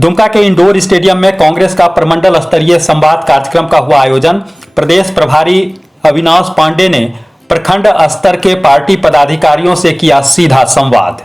दुमका के indoor stadium में कांग्रेस का प्रमंडल स्तरीय संवाद कार्यक्रम का हुआ आयोजन। प्रदेश प्रभारी अविनाश पांडे ने प्रखंड स्तर के पार्टी पदाधिकारियों से किया सीधा संवाद।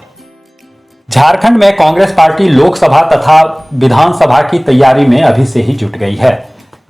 झारखंड में कांग्रेस पार्टी लोकसभा तथा विधानसभा की तैयारी में अभी से ही जुट गई है।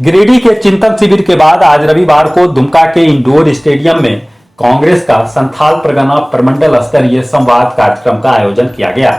गिरिडीह के चिंतन शिविर के बाद आज रविवार को दुमका के इंडोर स्टेडियम में कांग्रेस का संथाल परगना प्रमंडल स्तरीय संवाद कार्यक्रम का आयोजन किया गया।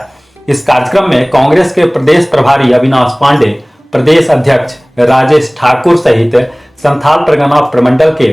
इस कार्यक्रम में कांग्रेस के प्रदेश प्रभारी अविनाश पांडे, प्रदेश अध्यक्ष राजेश ठाकुर सहित संथाल परगना प्रमंडल के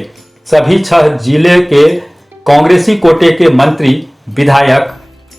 सभी 6 जिले के कांग्रेसी कोटे के मंत्री, विधायक,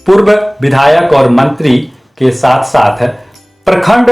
पूर्व विधायक और मंत्री के साथ साथ प्रखंड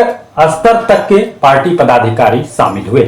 स्तर तक के पार्टी पदाधिकारी शामिल हुए।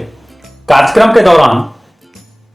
कार्यक्रम के दौरान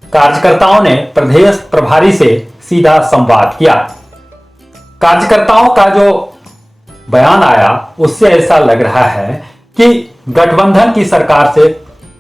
कार्यकर्ताओं ने प्रदेश प्रभारी से सीधा संवाद किया। कार्यकर्ताओं का जो बयान आया उससे ऐसा लग रहा है कि गठबंधन की सरकार से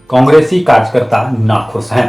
कांग्रेसी कार्यकर्ता नाखुश हैं।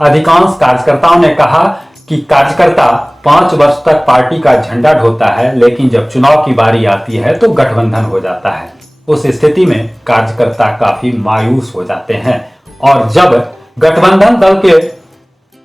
अधिकांश कार्यकर्ताओं ने कहा कि कार्यकर्ता 5 वर्ष तक पार्टी का झंडा ढोता है, लेकिन जब चुनाव की बारी आती है तो गठबंधन हो जाता है। उस स्थिति में कार्यकर्ता काफी मायूस हो जाते हैं और जब गठबंधन दल के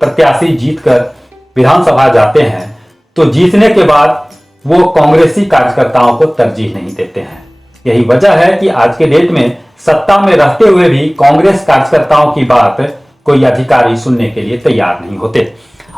प्रत्याशी जीतकर विधानसभा जाते हैं तो जीतने के बाद वो कांग्रेसी कार्यकर्ताओं को तरजीह नहीं देते हैं। यही वजह है कि आज के डेट में सत्ता में रहते हुए भी कांग्रेस कार्यकर्ताओं की बात कोई अधिकारी सुनने के लिए तैयार नहीं होते।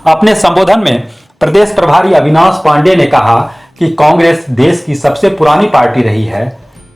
अपने संबोधन में प्रदेश प्रभारी अविनाश पांडे ने कहा कि कांग्रेस देश की सबसे पुरानी पार्टी रही है।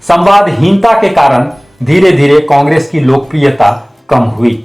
संवादहीनता के कारण धीरे धीरे कांग्रेस की लोकप्रियता कम हुई।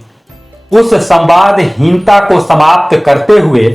उस संवादहीनता को समाप्त करते हुए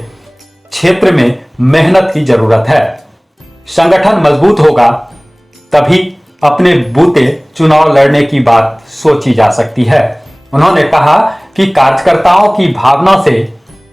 क्षेत्र में मेहनत की जरूरत है। संगठन मजबूत होगा तभी अपने बूते चुनाव लड़ने की बात सोची जा सकती है। उन्होंने कहा कि कार्यकर्ताओं की भावना से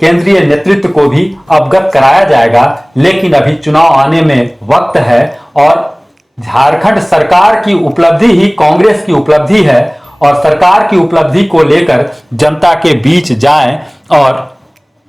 केंद्रीय नेतृत्व को भी अवगत कराया जाएगा, लेकिन अभी चुनाव आने में वक्त है और झारखंड सरकार की उपलब्धि ही कांग्रेस की उपलब्धि है और सरकार की उपलब्धि को लेकर जनता के बीच जाएं और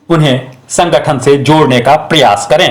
उन्हें संगठन से जोड़ने का प्रयास करें।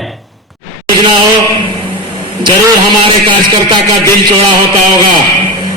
जरूर हमारे कार्यकर्ता का दिल चौड़ा होता होगा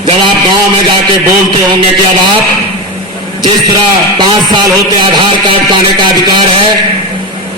जब आप गांव में जाके बोलते होंगे कि अब आप जिस तरह 5 साल होते आधार कार्ड पाने का अधिकार है,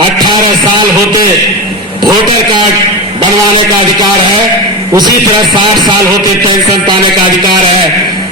18 साल होते वोटर कार्ड बनवाने का अधिकार है, उसी तरह 60 साल होते पेंशन पाने का अधिकार है,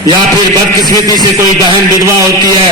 या फिर बदकिस्मती से कोई बहन विधवा होती है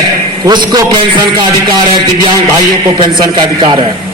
उसको पेंशन का अधिकार है, दिव्यांग भाइयों को पेंशन का अधिकार है।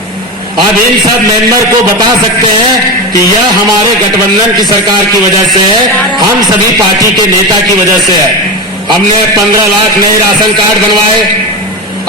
अब इन सब मेंबर को बता सकते हैं कि यह हमारे गठबंधन की सरकार की वजह से है, हम सभी पार्टी के नेता की वजह से है। हमने 15 लाख नए राशन कार्ड बनवाए।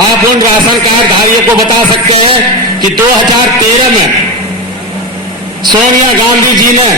आप उन राशन कार्ड धारियों को बता सकते हैं कि 2013 में सोनिया गांधी जी ने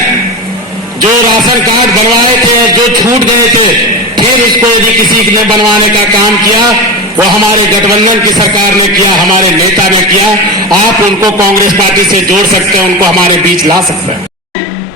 जो राशन कार्ड बनवाए थे और जो छूट गए थे, फिर उसको यदि किसी ने बनवाने का काम किया वो हमारे गठबंधन की सरकार ने किया, हमारे नेता ने किया। आप उनको कांग्रेस पार्टी से जोड़ सकते हैं, उनको हमारे बीच ला सकते हैं।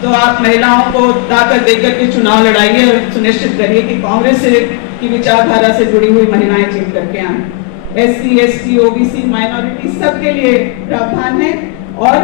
तो आप महिलाओं को ताकत देकर के चुनाव लड़ाइए और सुनिश्चित करिए कि कांग्रेस की विचारधारा से जुड़ी हुई महिलाएं जीत करके आए। SC, ST, OBC, माइनॉरिटी सबके लिए प्रावधान है और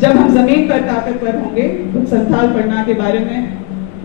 जब हम जमीन पर ताकतवर होंगे तो संथाल परगना के बारे में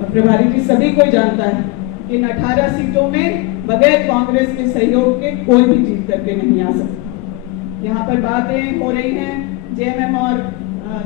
प्रभारी जी सभी कोई जानता है कि इन 18 सीटों में बगैर कांग्रेस के सहयोग के कोई भी जीत करके नहीं आ सकता। यहाँ पर बातें हो रही हैं JMM और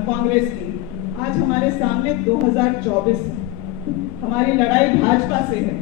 कांग्रेस की। आज हमारे सामने 2024 है। हमारी लड़ाई भाजपा से है।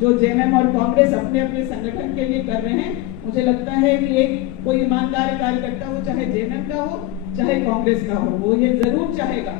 जो JMM और कांग्रेस अपने अपने संगठन के लिए कर रहे हैं, मुझे लगता है कि एक कोई ईमानदार कार्यकर्ता हो, चाहे JMM का हो चाहे कांग्रेस का हो, वो ये जरूर चाहेगा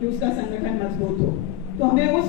कि उसका संगठन मजबूत हो। तो हमें उस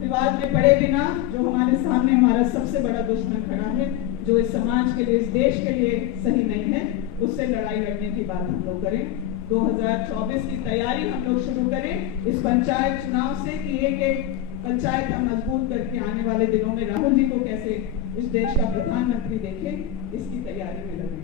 विवाद में पड़े बिना जो हमारे सामने हमारा सबसे बड़ा दुश्मन खड़ा है, जो इस समाज के लिए, इस देश के लिए सही नहीं है, उससे लड़ाई लड़ने की बात हम लोग करें। 2024 की तैयारी हम लोग शुरू करें इस पंचायत चुनाव से कि एक एक पंचायत हम मजबूत करके आने वाले दिनों में राहुल जी को कैसे इस देश का प्रधानमंत्री देखें, इसकी तैयारी में लगे।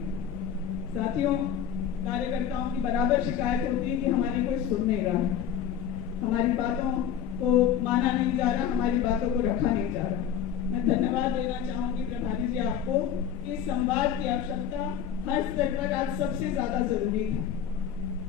साथियों, कार्यकर्ताओं की बराबर शिकायत होती है कि हमारी कोई सुन नहीं रहा, हमारी बातों को माना नहीं जा रहा, हमारी बातों को रखा नहीं जा रहा। मैं धन्यवाद देना चाहूंगी प्रभारी जी आपको कि संवाद की आवश्यकता हर स्तर पर आज सबसे ज्यादा जरूरी है।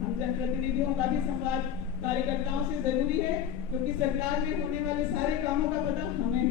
हम जनप्रतिनिधियों का भी संवाद कार्यकर्ताओं से जरूरी है, क्योंकि सरकार में होने वाले सारे कामों का पता हमें है।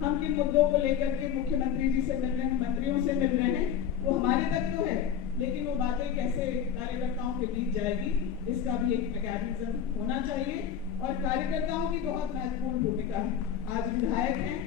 हम किन मुद्दों को लेकर के मुख्यमंत्री जी से मिल रहे हैं, मंत्रियों से मिल रहे हैं, वो हमारे तक तो है, लेकिन वो बातें कैसे कार्यकर्ताओं के बीच जाएगी, इसका भी एक मैकेनिज्म होना चाहिए। और कार्यकर्ताओं की बहुत महत्वपूर्ण भूमिका है। आज विधायक हैं,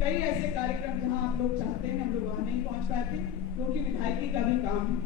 कई ऐसे कार्यक्रम जहां आप लोग चाहते हैं हम लोग वहां नहीं पहुंच पाते, क्योंकि विधायकी का भी काम है।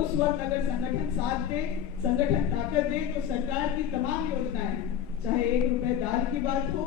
उस वक्त अगर संगठन साथ दे, संगठन ताकत दे, तो सरकार की तमाम योजनाएं, चाहे 1 रुपए दाल की बात हो,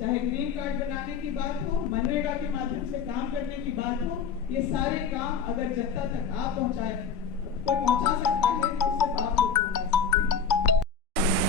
चाहे ग्रीन कार्ड बनाने की बात हो, मनरेगा के माध्यम से काम करने की बात हो, ये सारे काम अगर जनता तक आप कोई पहुंचा सकता है तो सिर्फ आप लोग पहुंचा सकते हैं।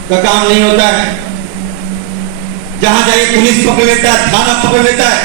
का काम नहीं होता है। जहां जाइए पुलिस पकड़ लेता है, थाना पकड़ लेता है,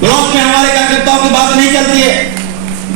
ब्लॉक में हमारे कार्यकर्ताओं की बात नहीं चलती है,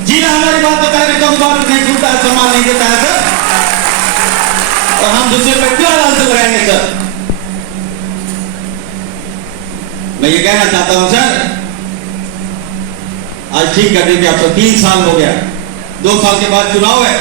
जिला हमारी बात तो कार्यकर्ताओं की बात नहीं सुनता है, सम्मान नहीं देता है सर। और हम दूसरे पे क्यों आराम से लगाएंगे सर? मैं ये कहना चाहता हूं सर, आज ठीक करने के आपको 3 साल हो गया, 2 साल के बाद चुनाव है,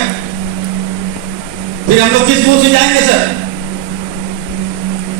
फिर हम लोग किस मुंह से जाएंगे सर?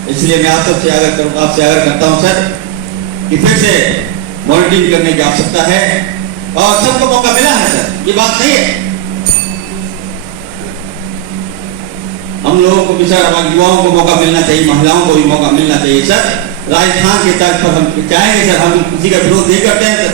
इसलिए मैं आपसे आग्रह करता हूं सर कि फिर से मॉनिटरिंग करने की आवश्यकता है, और सबको मौका मिला है सर, ये बात नहीं है। हम लोगों को विचार, हमारे युवाओं को मौका मिलना चाहिए, महिलाओं को भी मौका मिलना चाहिए सर। राजस्थान के तर्ज पर हम चाहेंगे सर, हम किसी का विरोध नहीं करते हैं सर,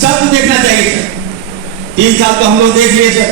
सबको देखना चाहिए सर। 3 साल तो हम लोग देख लिए सर,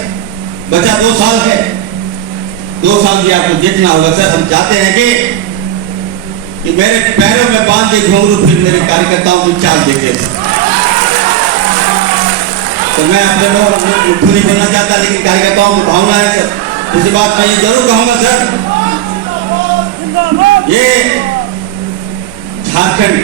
बचा 2 साल है, 2 साल भी आपको देखना होगा सर। हम चाहते हैं कि मेरे पैरों में बांध के घुंघरू फिर मेरे कार्यकर्ताओं की चाल देखे सर। तो मैं अपने लोग नहीं बोलना चाहता, लेकिन कार्यकर्ताओं को भावना है सर। दूसरी बात मैं ये जरूर कहूंगा सर, ये झारखंड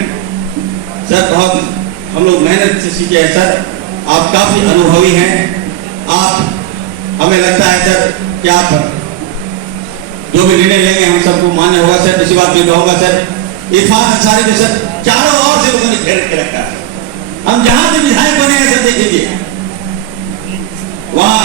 सर बहुत हम लोग मेहनत से सीखे हैं सर, आप काफी अनुभवी हैं, आप हमें लगता है सर कि आप जो भी निर्णय लेंगे हम सबको मान्य होगा सर। इसी बात में कहूंगा सर, इरफान अंसारी को सर चारों ओर से लोगों ने घेर के रखा है। हम जहां से विधायक बने हैं सर, देख लीजिए वहां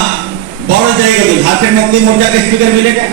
बॉर्डर जाएगा तो झारखंड मुक्ति मोर्चा का स्पीकर मिलेगा,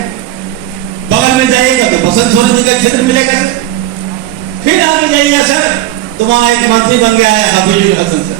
बगल में जाइएगा तो बसंत सोरेन जी का क्षेत्र मिलेगा सर, फिर आगे जाइएगा सर तो वहां एक मंत्री बन गया है हबीबुल हसन सर।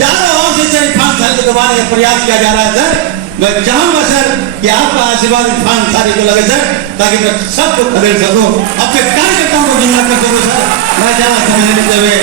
चारों ओर से सर इरफान अंसारी को दबाने का प्रयास किया जा रहा है सर। मैं चाहूंगा सर कि आपका आशीर्वाद इरफान अंसारी को लगे सर, ताकि मैं सबको खदेड़ सकूं, अपने कार्यकर्ताओं को जिम्मा कर सकूं सर। मैं ज्यादा समय लेते हुए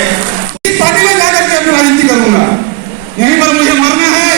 इस पार्टी में जाकर के अपनी राजनीति करूंगा, यहीं पर मुझे मरना है,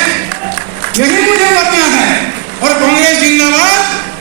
यही मुझे मरना है। और कांग्रेस जिंदाबाद,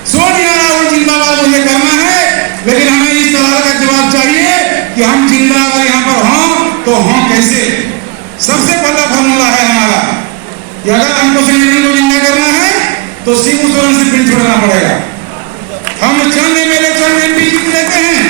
सोनिया राहुल जिंदाबाद मुझे करना है, लेकिन हमें इस सवाल का जवाब चाहिए कि हम जिंदा अगर यहाँ पर हों तो हों कैसे। सबसे पहला फॉर्मूला है हमारा कि अगर हमको संगठन को जिंदा करना है तो शिबू सोरेन से पिन छोड़ना पड़ेगा। हम चंद एमएलए चंद एमपी जीत लेते हैं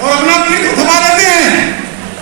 और अपना पिन थमा देते हैं,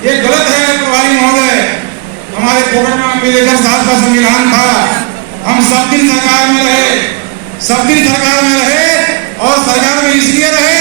ये गलत है प्रभारी महोदय। हमारे पॉकेट में अम्बेडकर साहब का संविधान था, हम सब दिन सरकार में रहे, सब दिन सरकार में रहे, और सरकार में इसलिए रहे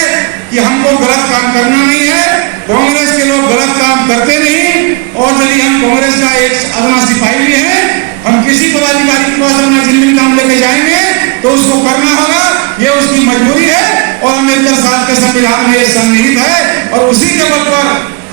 कि हमको गलत काम करना नहीं है। कांग्रेस के लोग गलत काम करते नहीं, और यदि हम कांग्रेस का एक अदना सिपाही भी है, हम किसी पदाधिकारी के पास अपना जिम्मेदारी काम लेके जाएंगे तो उसको करना होगा, ये उसकी मजबूरी है। और अम्बेडकर साहब के संविधान में ये सन्निहित है, और उसी के बल पर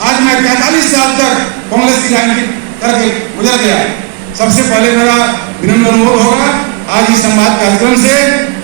आज मैं 45 साल तक कांग्रेस की राजनीति करके गुजर गया। सबसे पहले मेरा विनम्र अनुरोध होगा आज इस संवाद कार्यक्रम से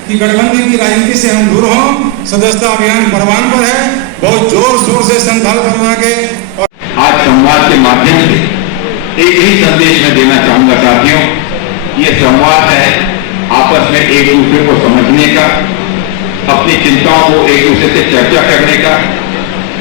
कि गठबंधन की राजनीति से हम दूर हों। सदस्यता अभियान परवान पर है, बहुत जोर शोर से संकल्प करवा के आज संवाद के माध्यम से एक ही संदेश मैं देना चाहूंगा साथियों, ये संवाद है आपस में एक दूसरे को समझने का, अपनी चिंताओं को एक दूसरे से चर्चा करने का,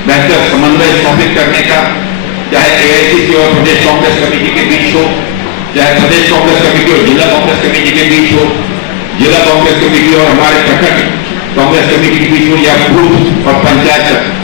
बेहतर समन्वय स्थापित करने का, चाहे एआईसीसी और प्रदेश कांग्रेस कमेटी के बीच हो, चाहे प्रदेश कांग्रेस कमेटी और जिला कांग्रेस कमेटी के बीच हो, जिला कांग्रेस कमेटी और हमारे प्रखंड कांग्रेस कमेटी के बीच हो, या बूथ और पंचायत तक।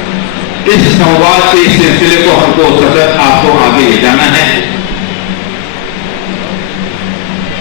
इस संवाद के इस सिलसिले को हमको सतत आपको आगे ले जाना है।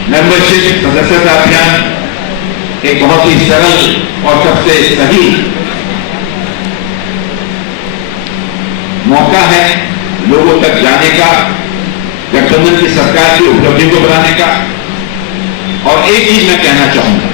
मेंबरशिप सदस्यता अभियान एक बहुत ही सरल और सबसे सही मौका है लोगों तक जाने का, गठबंधन की सरकार की उपलब्धियों को बढ़ाने का। और एक चीज मैं कहना चाहूंगा,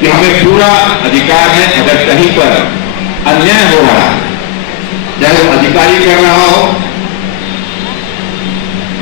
कि हमें पूरा अधिकार है, अगर कहीं पर अन्याय हो रहा है, चाहे वो अधिकारी कर रहा हो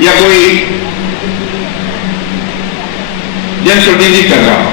या कोई जनप्रतिनिधि कर रहा हो,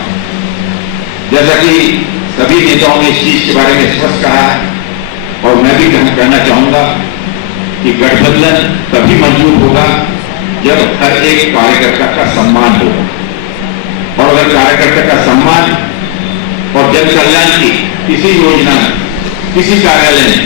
जैसा कि सभी नेताओं ने इस चीज के बारे में स्पष्ट कहा है और मैं भी कहना चाहूंगा कि गठबंधन तभी मजबूत होगा जब हर एक कार्यकर्ता का सम्मान होगा, और अगर कार्यकर्ता का सम्मान और जन कल्याण की किसी योजना में, किसी कार्यालय में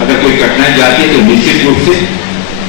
अगर कोई कठिनाई जाती है तो निश्चित रूप से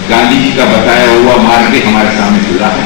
गांधी जी का बताया हुआ मार्ग भी हमारे सामने खुला है।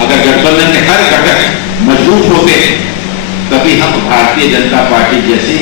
अगर गठबंधन के हर घटक मजबूत होते तभी हम भारतीय जनता पार्टी जैसी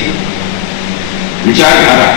विचारधारा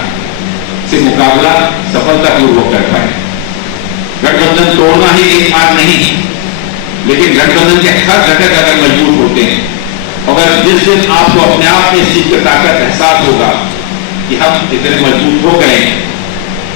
से मुकाबला सफलतापूर्वक कर पाए। गठबंधन तोड़ना ही एक मार्ग नहीं, लेकिन गठबंधन के हर घटक अगर मजबूत होते हैं, अगर जिस दिन आपको अपने आप में इस चीज का ताकत एहसास होगा कि हम इतने मजबूत हो गए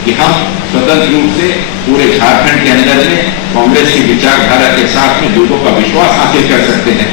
कि हम स्वतंत्र रूप से पूरे झारखंड के अंदर में कांग्रेस की विचारधारा के साथ में लोगों का विश्वास हासिल कर सकते हैं,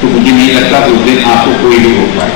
तो मुझे नहीं लगता उस दिन आपको कोई भी रोक पाए।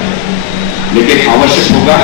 लेकिन आवश्यक होगा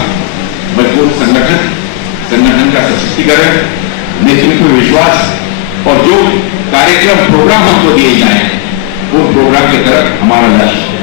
मजबूत संगठन का सशक्तिकरण, नेतृत्व विश्वास और जो कार्यक्रम प्रोग्राम हमको दिए जाए उन प्रोग्राम की तरफ हमारा लक्ष्य